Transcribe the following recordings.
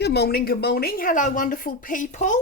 Good morning, hello wonderful people.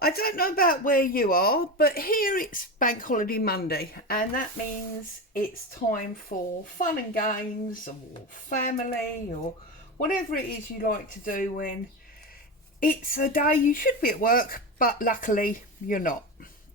I don't know about where you are, but here it's Bank Holiday Monday, and that means it's time for fun and games or family or whatever it is you like to do when it's a day you should be at work, but luckily you're not.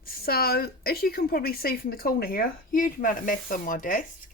So, as you can probably see from the corner here, huge amount of mess on my desk.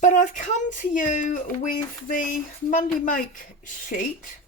But I've come to you with the Monday Make sheet.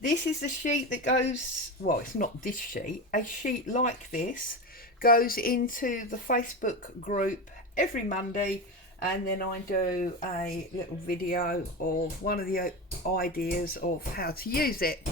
This is the sheet that goes, well, it's not this sheet, a sheet like this goes into the Facebook group every Monday, and then I do a little video of one of the ideas of how to use it.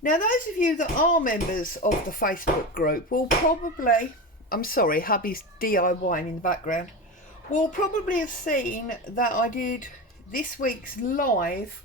Now, those of you that are members of the Facebook group will probably, I'm sorry, hubby's DIYing in the background, will probably have seen that I did this week's live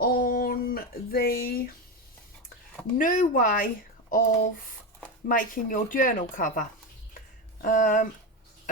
on the new way of making your journal cover. A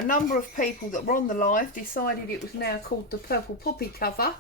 number of people that were on the live decided it was now called the Purple Poppy cover.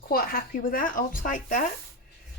Quite happy with that, I'll take that.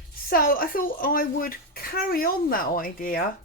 So I thought I would carry on that idea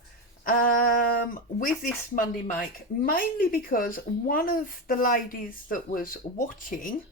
with this Monday Make, mainly because one of the ladies that was watching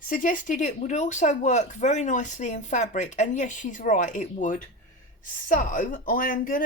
suggested it would also work very nicely in fabric, and yes, she's right, it would. So I am going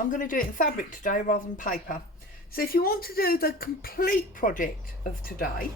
to do it in fabric today rather than paper. So if you want to do the complete project of today,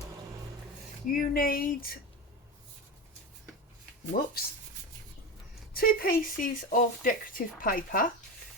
you need, two pieces of decorative paper.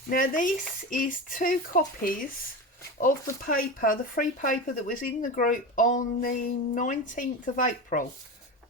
Now this is 2 copies of the paper, the free paper that was in the group on the 19th of April.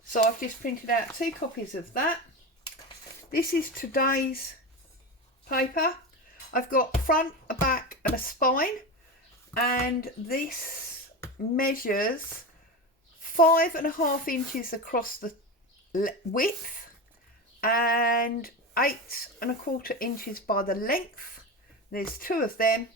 So I've just printed out 2 copies of that. This is today's paper. I've got a front, a back and a spine, and this measures 5.5 inches across the width and 8.25 inches by the length. There's 2 of them.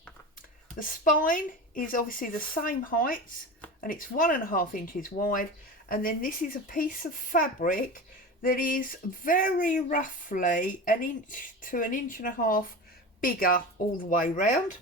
The spine is obviously the same height, and it's 1.5 inches wide, and then this is a piece of fabric that is very roughly 1 inch to 1.5 inches bigger all the way round.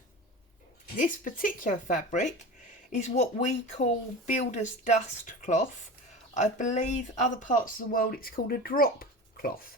This particular fabric is what we call builder's dust cloth. I believe other parts of the world it's called a drop cloth.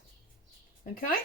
Okay,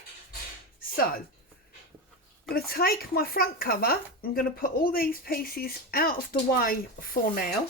so I'm going to take my front cover. I'm going to put all these pieces out of the way for now,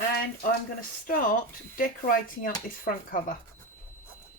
and I'm going to start decorating up this front cover.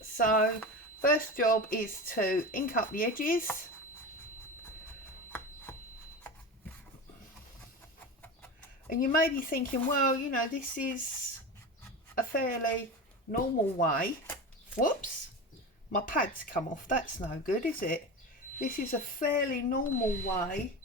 So first job is to ink up the edges. And you may be thinking, well, you know, this is a fairly normal way. Whoops, my pad's come off. That's no good, is it? This is a fairly normal way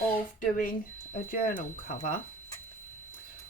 of doing a journal cover.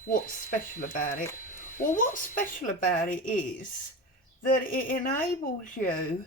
What's special about it? Well, what's special about it is that it enables you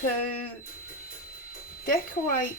to decorate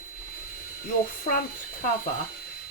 your front cover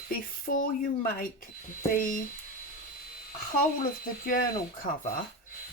before you make the whole of the journal cover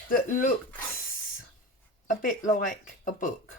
that looks a bit like a book.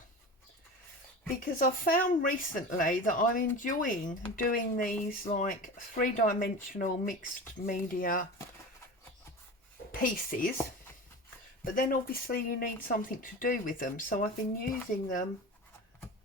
Because I've found recently that I'm enjoying doing these like 3-dimensional mixed media pieces, but then obviously you need something to do with them, so I've been using them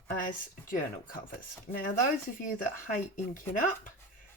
as journal covers. Now those of you that hate inking up,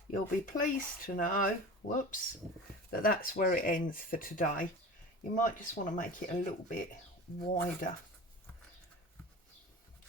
you'll be pleased to know, that that's where it ends for today. You might just want to make it a little bit wider,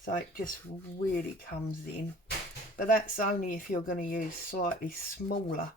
so it just really comes in, but that's only if you're going to use slightly smaller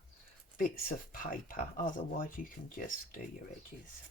bits of paper, otherwise you can just do your edges.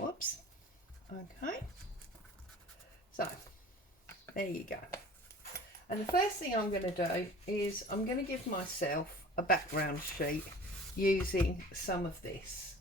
Okay, so there you go. And the first thing I'm going to do is I'm going to give myself a background sheet using some of this.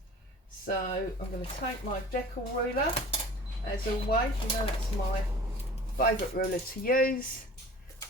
So I'm going to take my decal ruler, as always, you know that's my favourite ruler to use,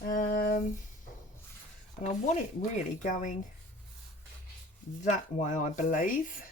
and I want it really going that way, I believe.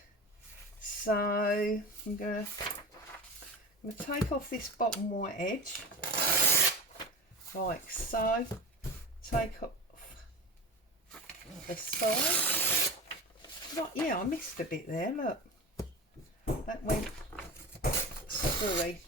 So I'm going to take off this bottom white edge, like so. Take off the side. Right, yeah, I missed a bit there, look. That went screwy.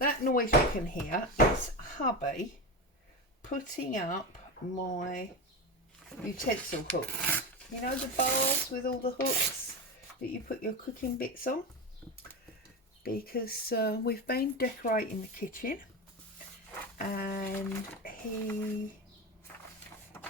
That noise you can hear is hubby putting up my utensil hooks. You know the bars with all the hooks that you put your cooking bits on? Because we've been decorating the kitchen and he,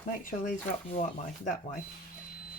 make sure these are up the right way, that way.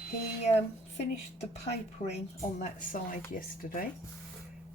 He finished the papering on that side yesterday,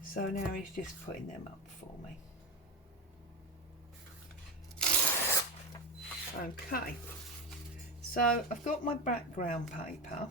so now he's just putting them up for me. Okay, so I've got my background paper.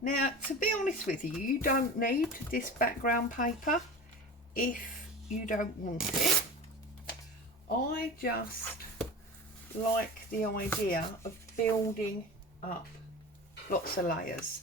Now, to be honest with you, you don't need this background paper if you don't want it. I just like the idea of building up lots of layers.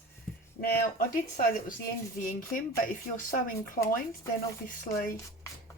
Now, I did say that it was the end of the inking, but if you're so inclined, then obviously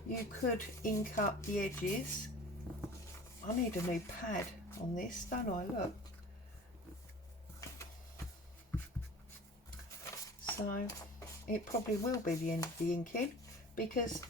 you could ink up the edges. I need a new pad on this, don't I? Look. So it probably will be the end of the inking because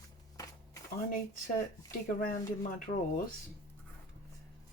I need to dig around in my drawers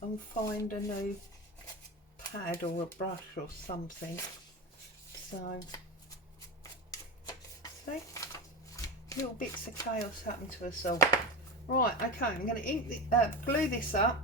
and find a new pad or a brush or something. So, see, little bits of chaos happen to us all. Right, okay, I'm going to glue this up.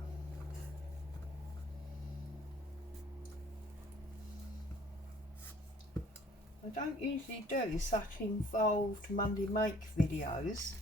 I don't usually do such involved Monday Make videos,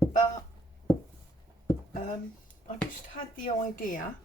but I just had the idea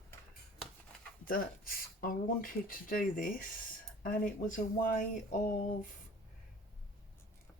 that I wanted to do this, and it was a way of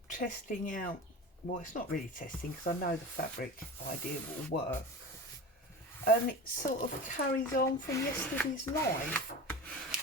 testing out, well, it's not really testing because I know the fabric idea will work, and it sort of carries on from yesterday's live.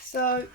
So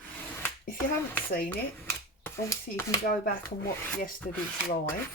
if you haven't seen it, obviously you can go back and watch yesterday's live,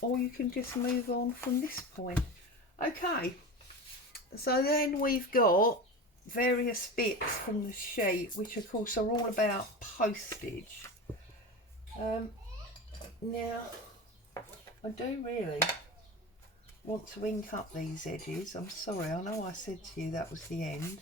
or you can just move on from this point. Okay, so then we've got various bits from the sheet, which of course are all about postage. Now, I do really want to ink up these edges. I'm sorry, I know I said to you that was the end.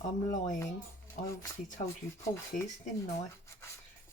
I'm lying. I obviously told you porkies, didn't I?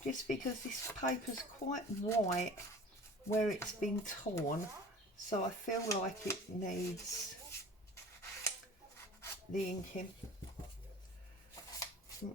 Just because this paper's quite white where it's been torn, so I feel like it needs the inking.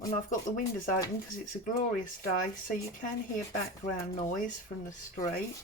And I've got the windows open because it's a glorious day, so you can hear background noise from the street,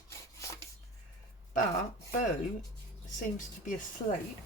but Boo seems to be asleep,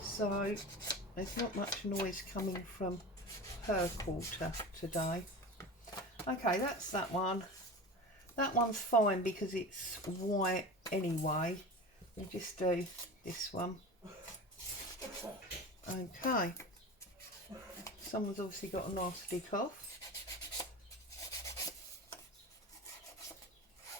so there's not much noise coming from her quarter today. Okay, that's that one. That one's fine because it's white anyway. We'll just do this one. Okay. Someone's obviously got a nasty cough.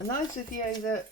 And those of you that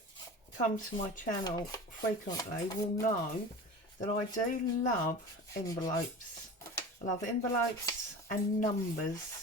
come to my channel frequently will know that I do love envelopes. I love envelopes and numbers.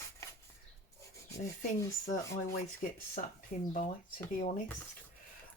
They're things that I always get sucked in by, to be honest.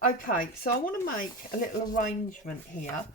Okay, so I want to make a little arrangement here,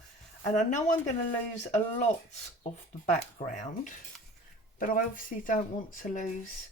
and I know I'm going to lose a lot of the background, but I obviously don't want to lose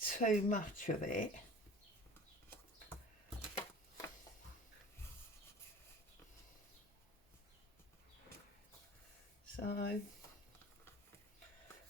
too much of it. So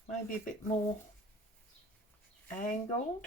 maybe a bit more angled.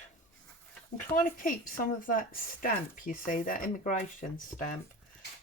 I'm trying to keep some of that stamp, you see, that immigration stamp,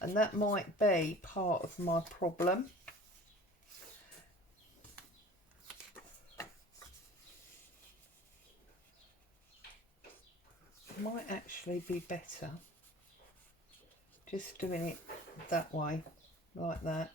and that might be part of my problem. Might actually be better just doing it that way, like that.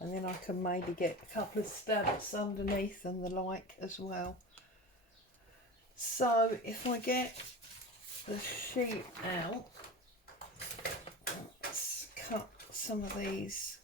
and then I can maybe get a couple of stamps underneath and the like as well. So if I get the sheet out, let's cut some of these,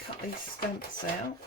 cut these stamps out.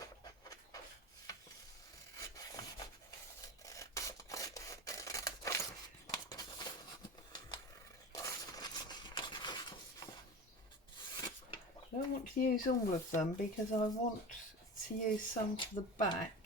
I don't want to use all of them because I want to use some for the back.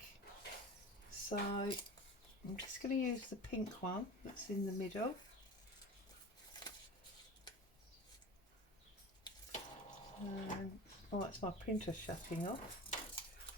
So I'm just going to use the pink one that's in the middle. Oh, that's my printer shutting off.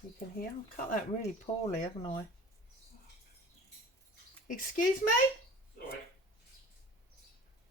You can hear. I've cut that really poorly, haven't I? Excuse me? Sorry.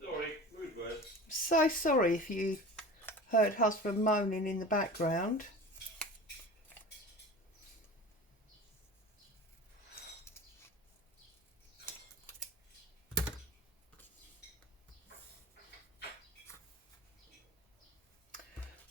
Sorry, rude word. So sorry if you heard husband moaning in the background.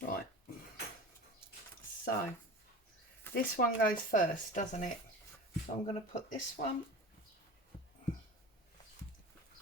Right, so this one goes first, doesn't it? So I'm going to put this one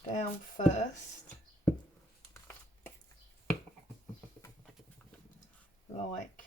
down first, like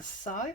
so.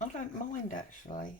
I don't mind actually.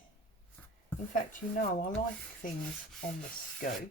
In fact, you know, I like things on the scoop.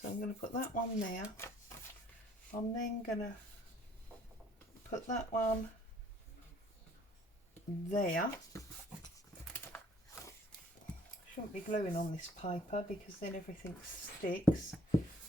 So I'm going to put that one there. I'm then going to put that one there. Shouldn't be gluing on this paper because then everything sticks.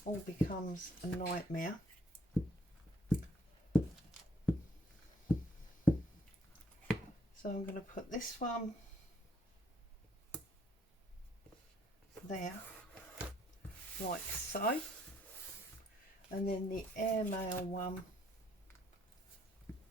All becomes a nightmare. So I'm going to put this one there, like so. And then the airmail one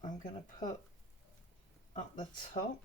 I'm going to put up the top.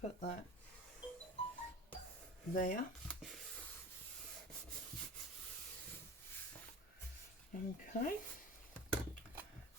Put that there. Okay.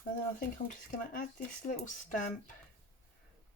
And then I think I'm just going to add this little stamp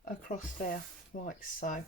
across there, like so.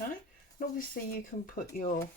Okay, and obviously you can put your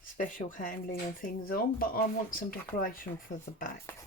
special handling and things on, but I want some decoration for the back.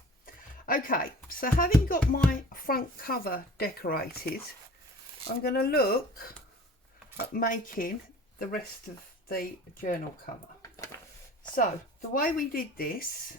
Okay, so having got my front cover decorated, I'm going to look at making the rest of the journal cover. So the way we did this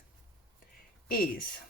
is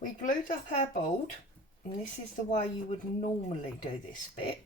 we glued up our board, and this is the way you would normally do this bit.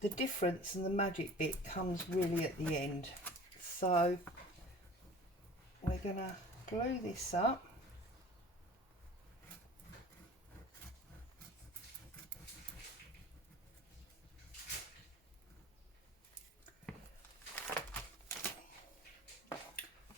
The difference and the magic bit comes really at the end. So we're going to glue this up.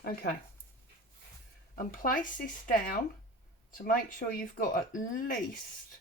Okay, and place this down to make sure you've got at least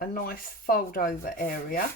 a nice fold over area.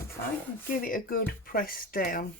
Okay, and give it a good press down.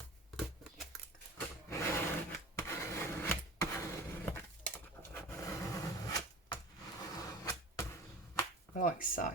Like so.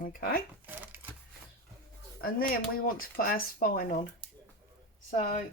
Okay, and then we want to put our spine on. So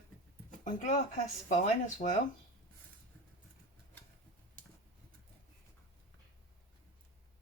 and glue up our spine as well.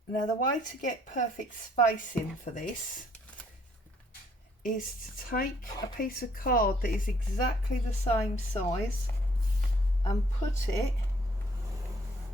Now the way to get perfect spacing for this is to take a piece of card that is exactly the same size and put it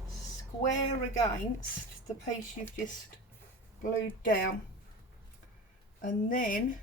square against the piece you've just glued down, and then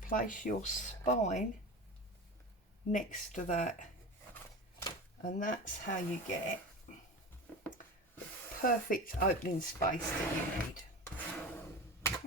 place your spine next to that, and that's how you get the perfect opening space that you need.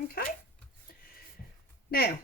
Okay, Now,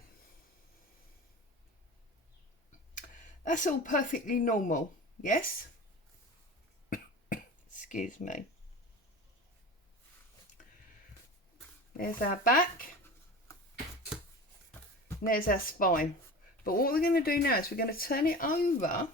that's all perfectly normal, yes? Excuse me. There's our back. And there's our spine. But what we're going to do now is we're going to turn it over,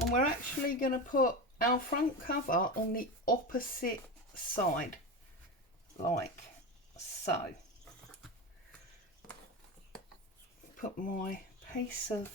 and we're actually going to put our front cover on the opposite side, like so. Put my piece of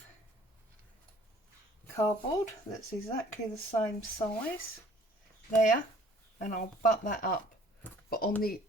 cardboard that's exactly the same size there, and I'll butt that up, but on the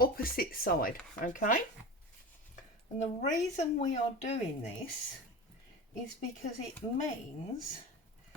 opposite side, okay? And the reason we are doing this is because it means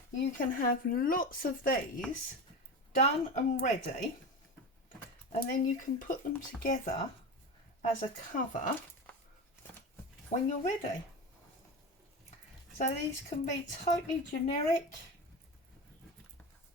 you can have lots of these done and ready, and then you can put them together as a cover when you're ready. So these can be totally generic,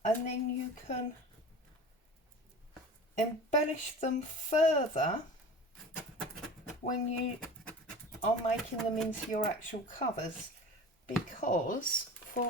and then you can embellish them further when you are making them into your actual covers. Because, for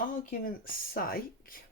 argument's sake,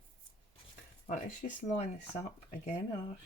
right, let's just line this up again, and I'll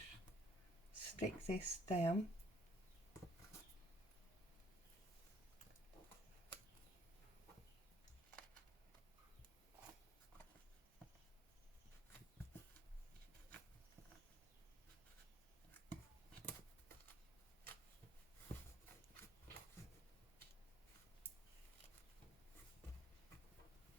stick this down.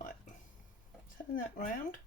Right, turn that round,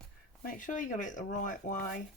make sure you got it the right way,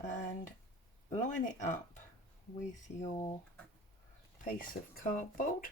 and line it up with your piece of cardboard.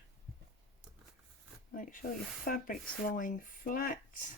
Make sure your fabric's lying flat,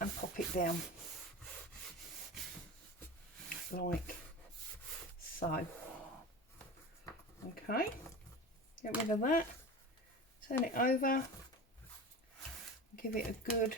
and pop it down like so. Okay, get rid of that, turn it over, give it a good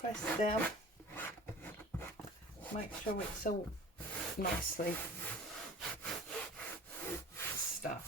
press down, make sure it's all nicely stuck.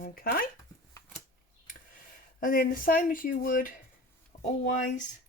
Okay, and then the same as you would always,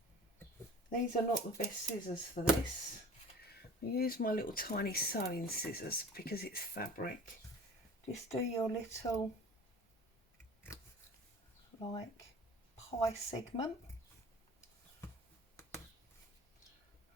these are not the best scissors for this. I use my little tiny sewing scissors because it's fabric. Just do your little like pie segment.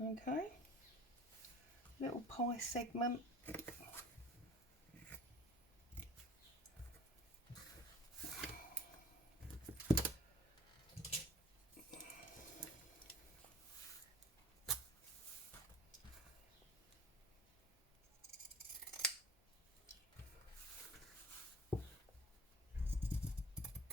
Okay, little pie segment.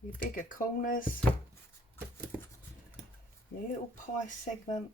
Your bigger corners, your little pie segment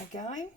again.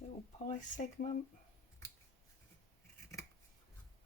Little pie segment.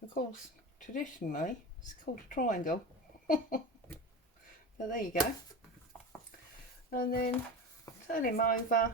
Of course, traditionally it's called a triangle. But there you go. And then turn him over,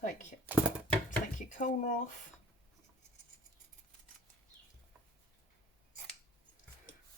take your corner off,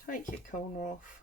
take your corner off,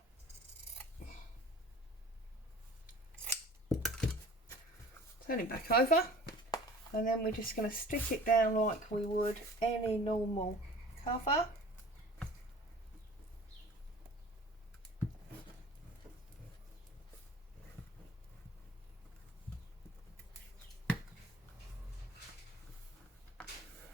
turn it back over, and then we're just going to stick it down like we would any normal cover.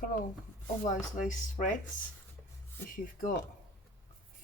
Put all those loose threads. If you've got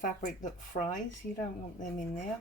fabric that frays, you don't want them in there.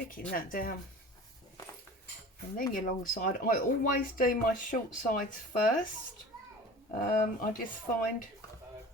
sticking that down. And then your long side. I always do my short sides first. I just find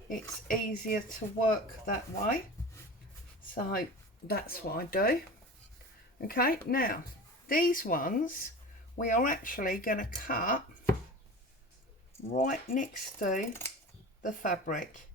it's easier to work that way. So that's what I do. Okay, now these ones we are actually going to cut right next to the fabric.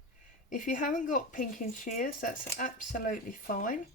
If you haven't got pinking shears, that's absolutely fine.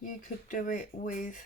You could do it with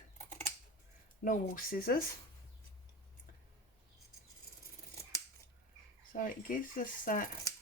normal scissors. So it gives us that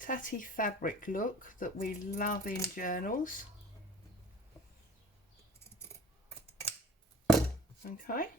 tatty fabric look that we love in journals. Okay.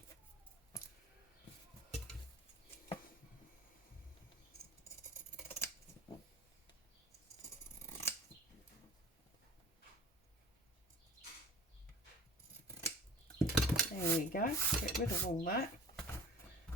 There we go, get rid of all that.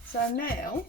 So now,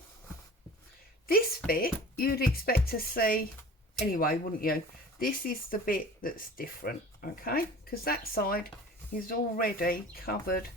this bit you'd expect to see anyway, wouldn't you? This is the bit that's different, okay? Because that side is already covered.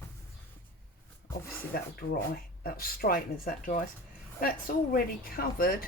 Obviously that'll dry, that'll straighten as that dries. That's already covered.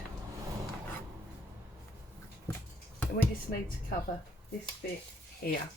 And we just need to cover this bit here.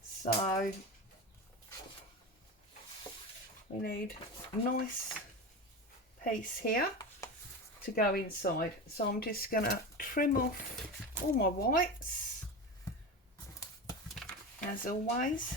So we need a nice piece here to go inside. So I'm just going to trim off all my whites as always.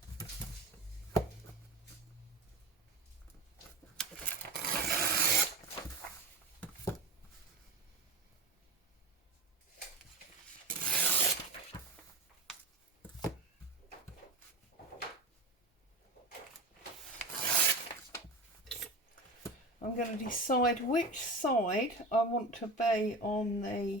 I'm going to decide which side I want to be on the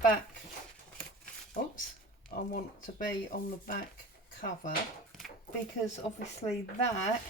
back. Oops, I want to be on the back cover, because obviously that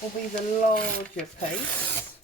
will be the larger piece.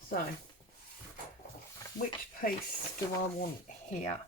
So, which piece do I want here?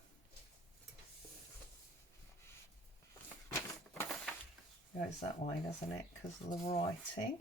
Goes that way, doesn't it, because of the writing?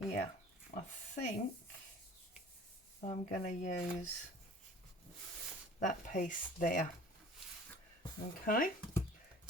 Yeah, I think I'm going to use that piece there. Okay,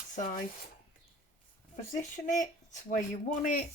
so position it to where you want it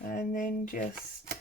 and then just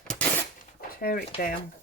tear it down.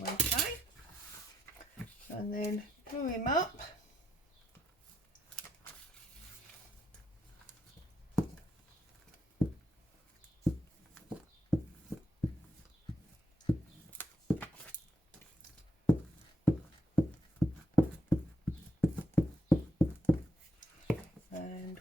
Okay, and then glue him up.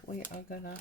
We are going to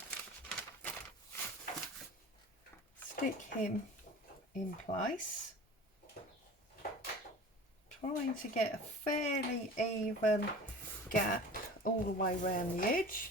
stick him in place, trying to get a fairly even gap all the way around the edge.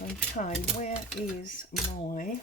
Okay, where is my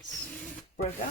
spreader?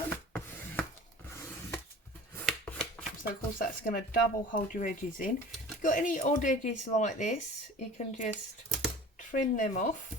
So of course that's going to double hold your edges in. If you've got any odd edges like this, you can just trim them off.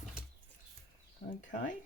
Okay.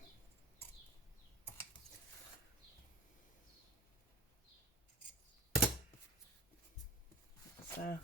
So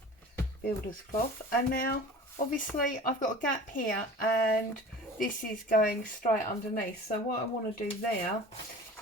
builder's cloth. And now obviously I've got a gap here and this is going straight underneath. So what I want to do there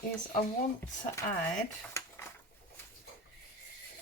is I want to add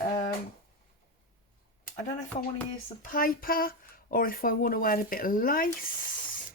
I don't know if I want to use the paper or if I want to add a bit of lace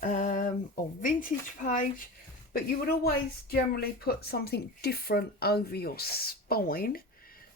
or vintage page, but you would always generally put something different over your spine.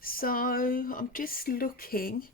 So I'm just looking,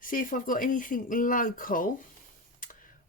see if I've got anything local.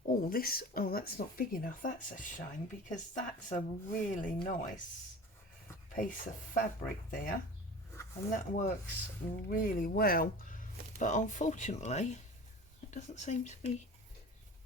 Oh, that's not big enough. That's a shame, because that's a really nice piece of fabric there. And that works really well, but unfortunately it doesn't seem to be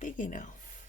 big enough.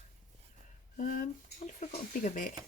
I wonder if I've got a bigger bit.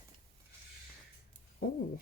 Oh,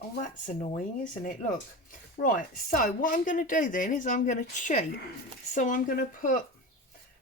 oh, that's annoying, isn't it? Look. Right, so what I'm going to do then is I'm going to cheat. So I'm going to put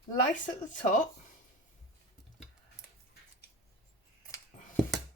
lace at the top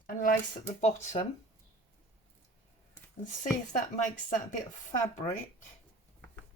and lace at the bottom and see if that makes that bit of fabric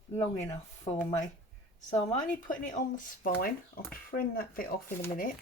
long enough for me. So I'm only putting it on the spine. I'll trim that bit off in a minute.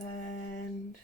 And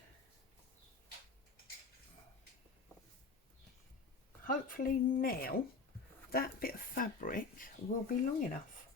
hopefully now that bit of fabric will be long enough.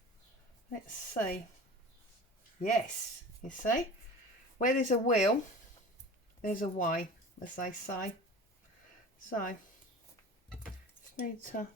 Let's see. Yes, you see, where there's a will, there's a way, as they say. So just need to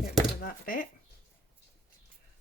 get rid of that bit.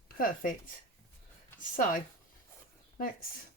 Perfect. So let's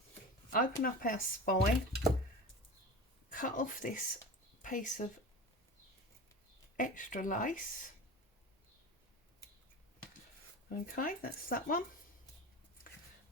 open up our spine, cut off this piece of extra lace. Okay, that's that one.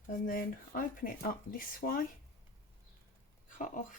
And then open it up this way, cut off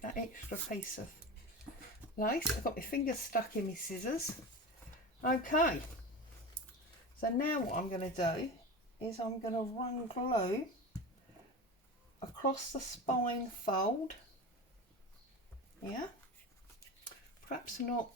that extra piece of lace. I've got my fingers stuck in my scissors. Okay, so now what I'm going to do is I'm going to run glue across the spine fold. Yeah, perhaps not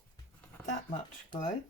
that much glue.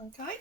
Okay,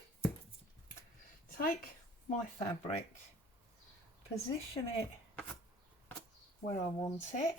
take my fabric, position it where I want it.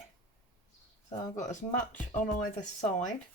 So I've got as much on either side,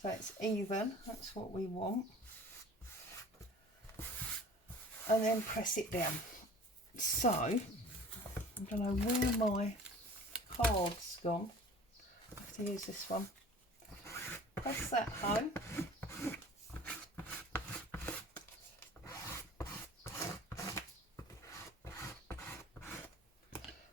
so it's even, that's what we want. And then press it down. So, I don't know where my card's gone. I have to use this one. Press that home.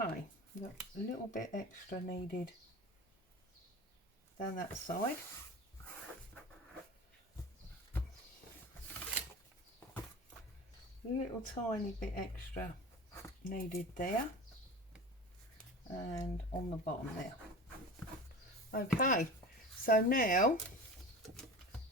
Okay, we've got a little bit extra needed down that side. A little tiny bit extra needed there and on the bottom there. Okay, so now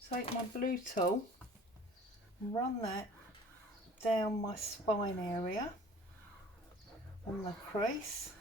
take my blue tool, run that down my spine area on the crease,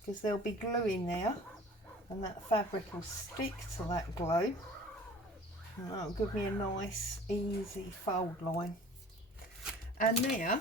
because there'll be glue in there and that fabric will stick to that glue and that'll give me a nice easy fold line. And now,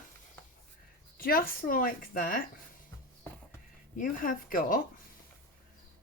just like that, you have got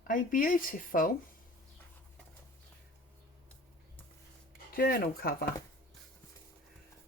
a beautiful journal cover.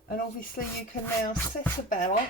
And obviously you can now set about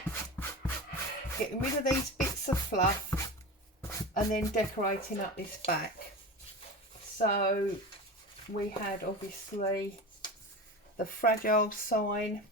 getting rid of these bits of fluff and then decorating up this back. So we had obviously the fragile sign,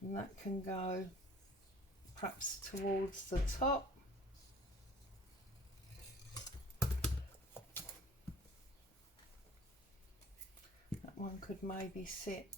and that can go perhaps towards the top. That one could maybe sit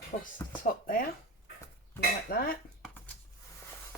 across the top there, like that.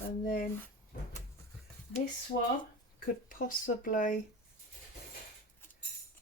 And then this one could possibly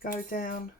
go down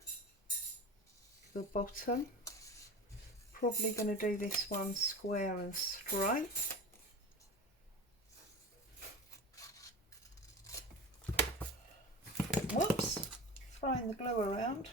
the bottom. Probably going to do this one square and straight. Whoops, throwing the glue around.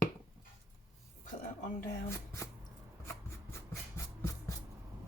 Put that one down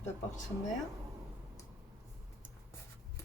the bottom there,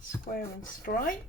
square and straight.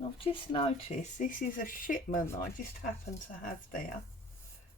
And I've just noticed this is a shipment that I just happen to have there,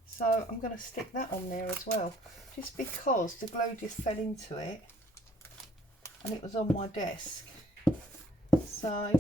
so I'm going to stick that on there as well, just because the glue just fell into it and it was on my desk. So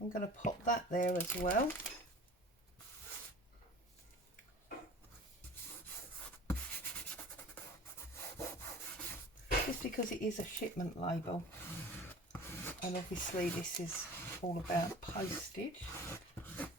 I'm going to pop that there as well. just because it is a shipment label, and obviously this is all about postage,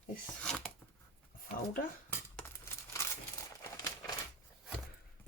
this folder.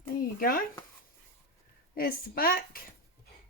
There you go. There's the back,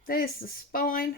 there's the spine.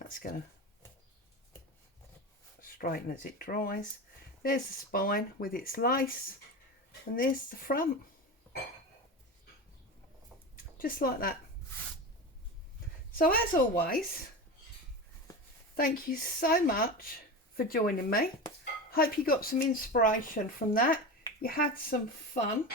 That's going to straighten as it dries. There's the spine with its lace, and there's the front. Just like that. So as always, thank you so much for joining me. Hope you got some inspiration from that. You had some fun,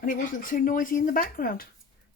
and it wasn't too noisy in the background.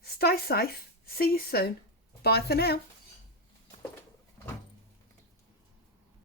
Stay safe. See you soon. Bye for now.